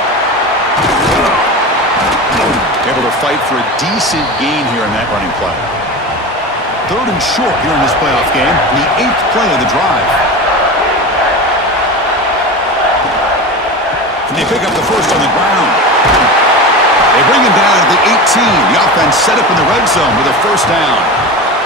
Able to fight for a decent gain here in that running play. 3rd and short here in this playoff game. The 8th play of the drive. And they pick up the first on the ground. They bring him down to the 18. The offense set up in the red zone with a first down.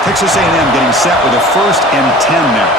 Texas A&M getting set with a 1st and 10 now.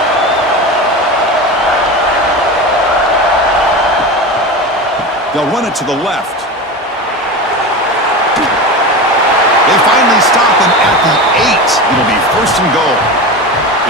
They'll run it to the left. They finally stop him at the 8. It'll be 1st and goal.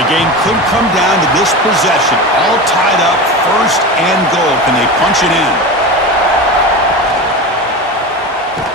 The game could come down to this possession. All tied up, 1st and goal. Can they punch it in?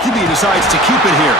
QB decides to keep it here.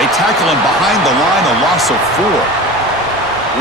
They tackle him behind the line, a loss of 4.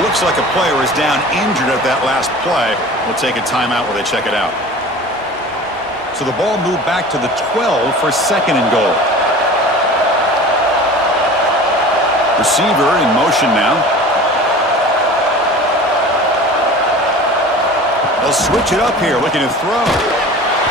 Looks like a player is down injured at that last play. We'll take a timeout while they check it out. So the ball moved back to the 12 for 2nd and goal. Receiver in motion now. They'll switch it up here, looking to throw.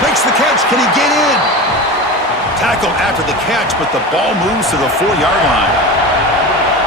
Makes the catch. Can he get in? Tackled after the catch, but the ball moves to the 4-yard line.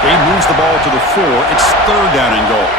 He moves the ball to the 4. It's 3rd down and goal.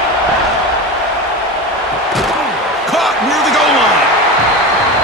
Caught near the goal line.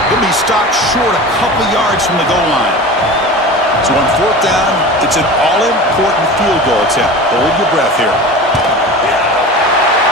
He'll be stopped short a couple yards from the goal line. So on 4th down, it's an all-important field goal attempt. Hold your breath here.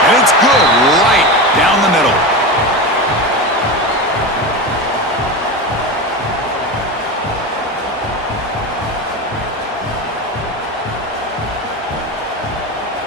And it's good, right down the middle.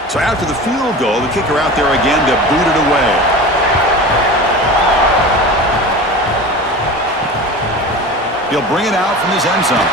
So after the field goal, the kicker out there again to boot it away. He'll bring it out from his end zone.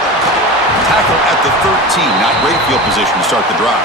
Tackle at the 13. Not great field position to start the drive.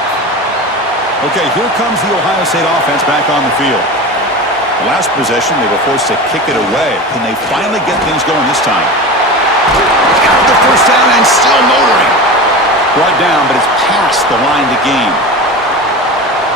Okay, here comes the Ohio State offense back on the field. The last possession, they were forced to kick it away. Can they finally get things going this time? Got the first down and still motoring. Brought down, but it's past the line to gain.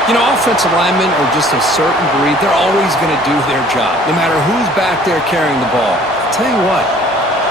You know, offensive linemen are just a certain breed. They're always going to do their job, no matter who's back there carrying the ball. I'll tell you what,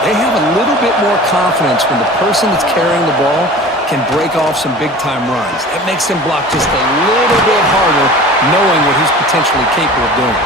they have a little bit more confidence when the person that's carrying the ball can break off some big-time runs. That makes them block just a little bit harder, knowing what he's potentially capable of doing.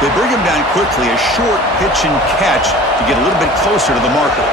They bring him down quickly, a short pitch and catch to get a little bit closer to the marker.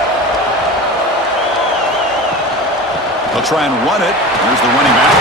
They'll try and run it. There's the running back.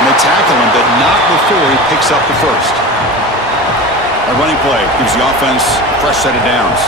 And they tackle him, but not before he picks up the first. A running play gives the offense a fresh set of downs.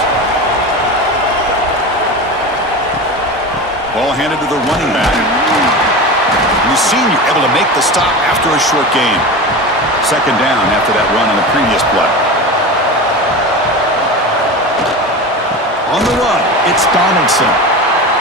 Ball handed to the running back. And the senior able to make the stop after a short gain. Second down after that run on the previous play. On the run, it's Donaldson.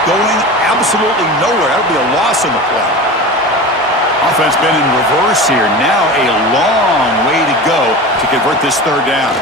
Going absolutely nowhere. That'll be a loss on the play. Offense been in reverse here. Now a long way to go to convert this third down.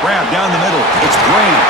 Grab down the middle. It's Graham.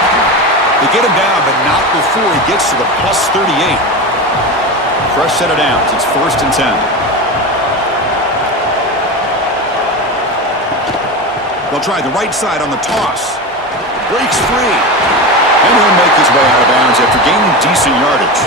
They get him down, but not before he gets to the plus 38. Fresh set of downs. It's 1st and 10. They'll try the right side on the toss. Breaks free. And he'll make his way out of bounds after gaining decent yardage.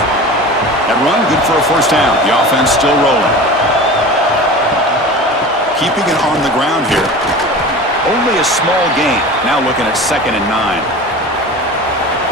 That run, good for a first down. The offense still rolling. Keeping it on the ground here. Only a small gain. Now looking at 2nd and 9.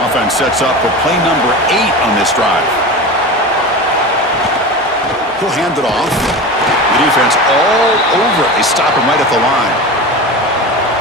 Offense sets up for play number 8 on this drive. He'll hand it off. The defense all over it. They stop him right at the line.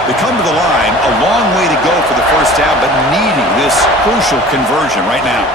They come to the line, a long way to go for the first down, but needing this crucial conversion right now.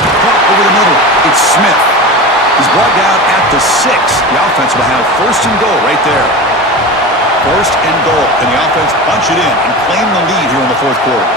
Caught over the middle. It's Smith. He's brought down at the 6. The offense will have 1st and goal right there. 1st and goal. Can the offense punch it in and claim the lead here in the 4th quarter?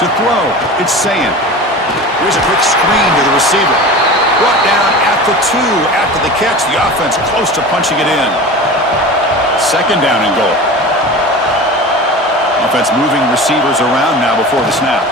To throw, it's Sayan. Here's a quick screen to the receiver. Brought down at the 2 after the catch. The offense close to punching it in. 2nd down and goal. Offense moving receivers around now before the snap.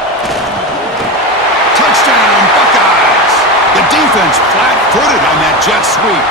Touchdown, Buckeyes! The defense flat-footed on that jet sweep.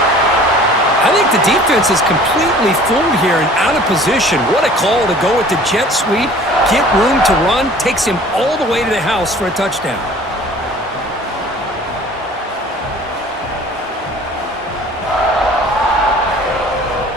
I think the defense is completely fooled here and out of position. What a call to go with the jet sweep, get room to run, takes him all the way to the house for a touchdown.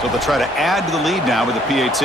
So they'll try to add to the lead now with the PAT.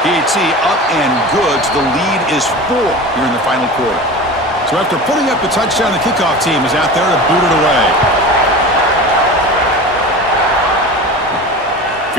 PAT up and good. So the lead is 4 here in the final quarter. So after putting up the touchdown, the kickoff team is out there to boot it away.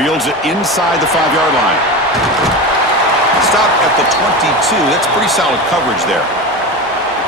Fields it inside the 5-yard line. Stop at the 22. That's pretty solid coverage there.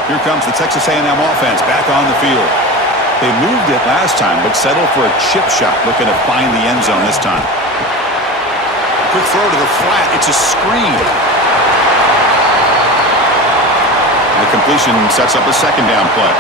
Here comes the Texas A&M offense back on the field. They moved it last time, but settled for a chip shot, looking to find the end zone this time. Quick throw to the flat. It's a screen. The completion sets up a 2nd down play.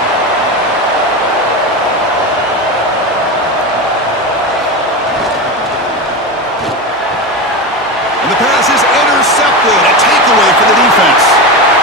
And the pass is intercepted. A takeaway for the defense.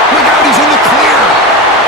Look out, he's in the clear.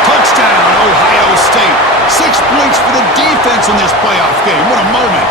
Touchdown, Ohio State. 6 points for the defense in this playoff game. What a moment.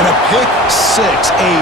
And a pick 6. A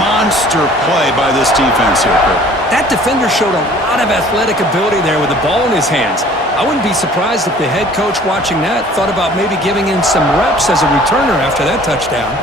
monster play by this defense here, Kurt. That defender showed a lot of athletic ability there with the ball in his hands. I wouldn't be surprised if the head coach watching that thought about maybe giving him some reps as a returner after that touchdown.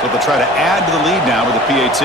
So they'll try to add to the lead now with the PAT.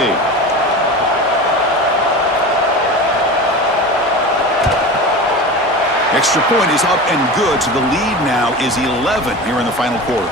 Extra point is up and good, so the lead now is 11 here in the final quarter.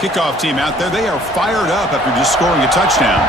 Kickoff team out there, they are fired up after just scoring a touchdown.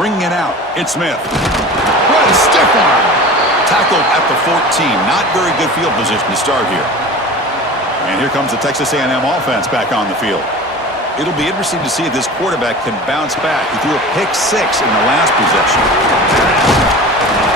Bringing it out, it's Smith. What a stiff arm! Tackled at the 14. Not very good field position to start here. And here comes the Texas A&M offense back on the field. It'll be interesting to see if this quarterback can bounce back. He threw a pick 6 in the last possession.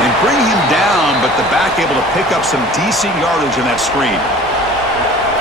And bring him down, but the back able to pick up some decent yardage in that screen.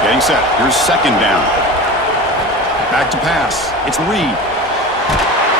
Getting set. Here's 2nd down. Back to pass. It's Reed.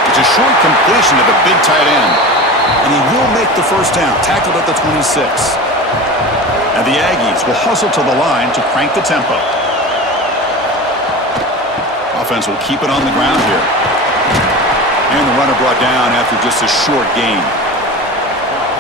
It's a short completion of a big tight end. And he will make the first down. Tackled at the 26. And the Aggies will hustle to the line to crank the tempo. offense will keep it on the ground here. And the runner brought down after just a short gain.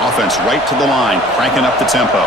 Offense right to the line, cranking up the tempo.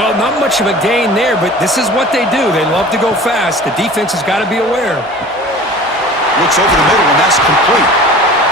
Well, not much of a gain there, but this is what they do. They love to go fast. The defense has got to be aware. Looks over the middle, and that's complete.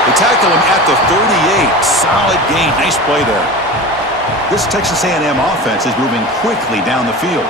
They tackle him at the 38. Solid gain. Nice play there. This Texas A&M offense is moving quickly down the field.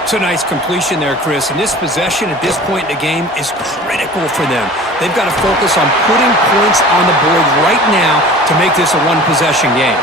It's a nice completion there, Chris. And this possession at this point in the game is critical for them. They've got to focus on putting points on the board right now to make this a one-possession game.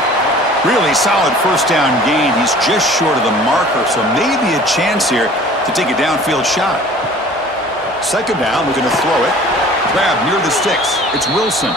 Really solid first down gain. He's just short of the marker, so maybe a chance here to take a downfield shot. Second down, we're going to throw it. Grab near the sticks. It's Wilson.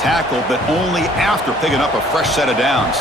Tackled, but only after picking up a fresh set of downs.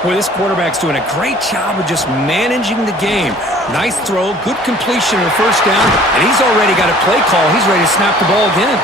Boy, this quarterback's doing a great job of just managing the game. Nice throw, good completion of the first down, and he's already got a play call. He's ready to snap the ball again.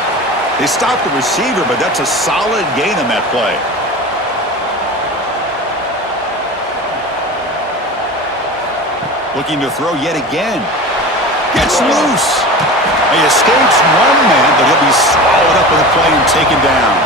They stopped the receiver, but that's a solid gain on that play. Looking to throw yet again. Gets loose. He escapes one man, but he'll be swallowed up in the play and taken down.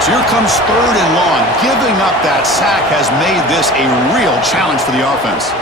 So here comes third and long. Giving up that sack has made this a real challenge for the offense.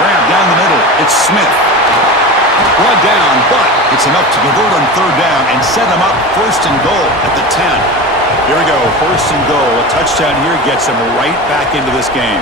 Grab down the middle. It's Smith. Brought down, but it's enough to convert on third down and set him up first and goal at the 10. Here we go. First and goal. A touchdown here gets him right back into this game.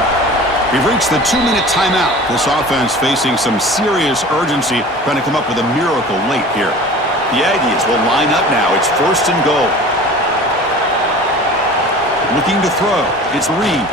We've reached the 2-minute timeout. This offense facing some serious urgency, trying to come up with a miracle late here. The Aggies will line up now. It's first and goal. Looking to throw. It's Reed.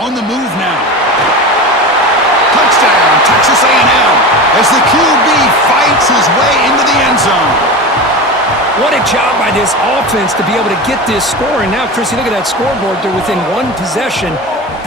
On the move now. Touchdown, Texas A&M, as the QB fights his way into the end zone. What a job by this offense to be able to get this score. And now, Chrissy, look at that scoreboard. They're within one possession.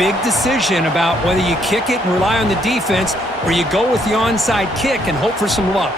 Big decision about whether you kick it and rely on the defense or you go with the onside kick and hope for some luck.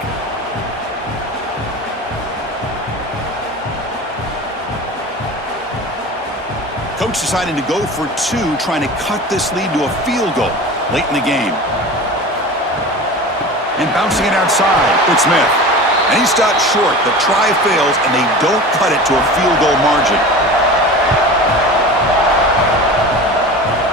Coach deciding to go for two, trying to cut this lead to a field goal late in the game. And bouncing it outside, it's Smith. And he stopped short. The try fails, and they don't cut it to a field goal margin.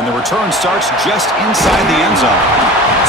And the return starts just inside the end zone.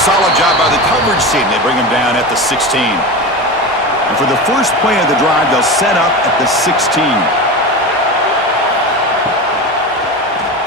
Solid job by the coverage team. They bring him down at the 16. And for the first play of the drive, they'll set up at the 16.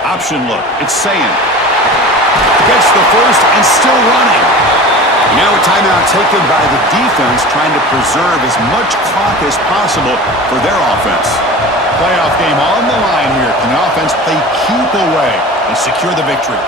Option look. It's Sayin. Gets the first and still running. Now a timeout taken by the defense, trying to preserve as much clock as possible for their offense. Playoff game on the line here. Can the offense play keep away and secure the victory?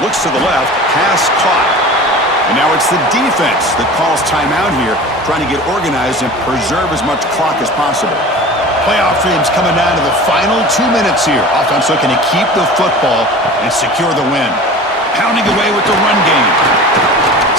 Looks to the left. Pass caught. And now it's the defense that calls timeout here, trying to get organized and preserve as much clock as possible. Playoff dreams coming down to the final 2 minutes here. Offense looking to keep the football and secure the win. Pounding away with the run game.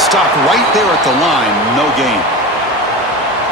Stopped right there at the line. No gain.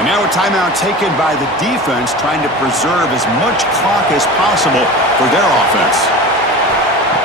And now a timeout taken by the defense, trying to preserve as much clock as possible for their offense.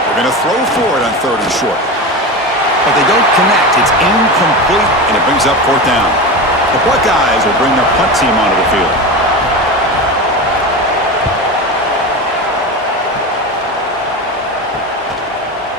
They're going to throw for it on third and short. But they don't connect. It's incomplete, and it brings up fourth down. The Buckeyes will bring their punt team onto the field.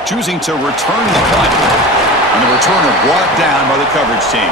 Choosing to return the punt. And the returner brought down by the coverage team.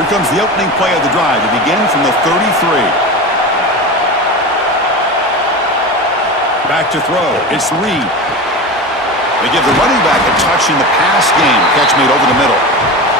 Here comes the opening play of the drive to begin from the 33. Back to throw. It's Reed. They give the running back a touch in the pass game. Catch made over the middle.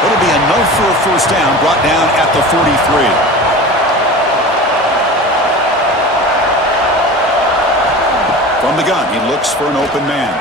It'll be enough for a first down, brought down at the 43. From the gun, he looks for an open man.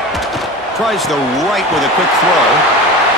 Tries the right with a quick throw.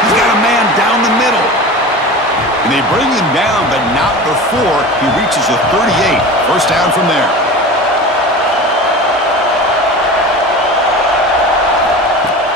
He's got a man down the middle. And they bring him down, but not before he reaches the 38. First down from there.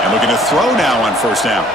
And looking to throw now on first down.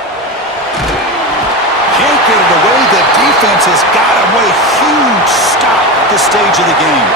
Can't get it away. The defense has got away. Huge stop at this stage of the game.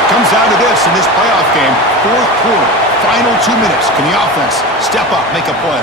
It comes down to this in this playoff game. Fourth quarter. Final 2 minutes. Can the offense step up, make a play?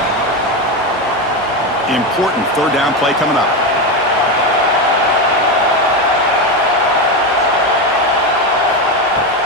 Important third down play coming up.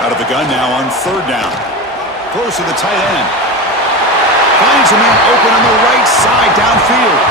Out of the gun now on third down. Throws to the tight end. Finds a man open on the right side downfield.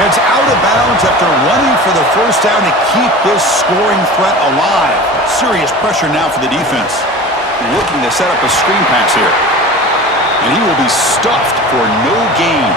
Heads out of bounds after running for the first down to keep this scoring threat alive. Serious pressure now for the defense. Looking to set up a screen pass here. And he will be stuffed for no gain.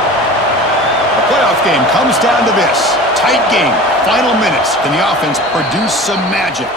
The playoff game comes down to this. Tight game. Final minutes. Can the offense produce some magic?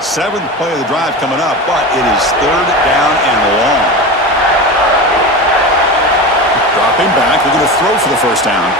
7th play of the drive coming up, but it is third down and long. Dropping back. Looking to throw for the first down.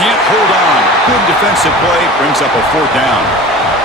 Can't hold on. Good defensive play. Brings up a 4th down.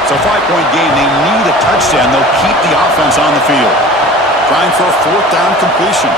It's a 5-point game. They need a touchdown. They'll keep the offense on the field. Trying for a 4th down completion.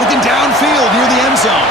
Looking downfield near the end zone.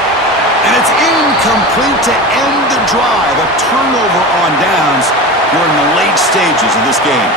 And it's incomplete to end the drive. A turnover on downs during the late stages of this game.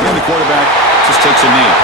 And the quarterback just takes a knee.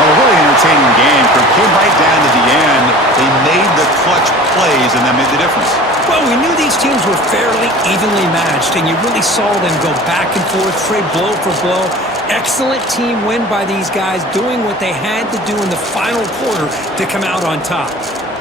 Well, a really entertaining game. Came right down to the end. They made the clutch plays, and that made the difference. Well, we knew these teams were fairly evenly matched, and you really saw them go back and forth, trade blow for blow. Excellent team win by these guys, doing what they had to do in the final quarter to come out on top.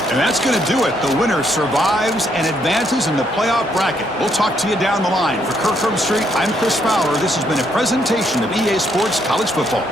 And that's going to do it. The winner survives and advances in the playoff bracket. We'll talk to you down the line. For Kirk Herbstreit, I'm Chris Fowler. This has been a presentation of EA Sports College Football.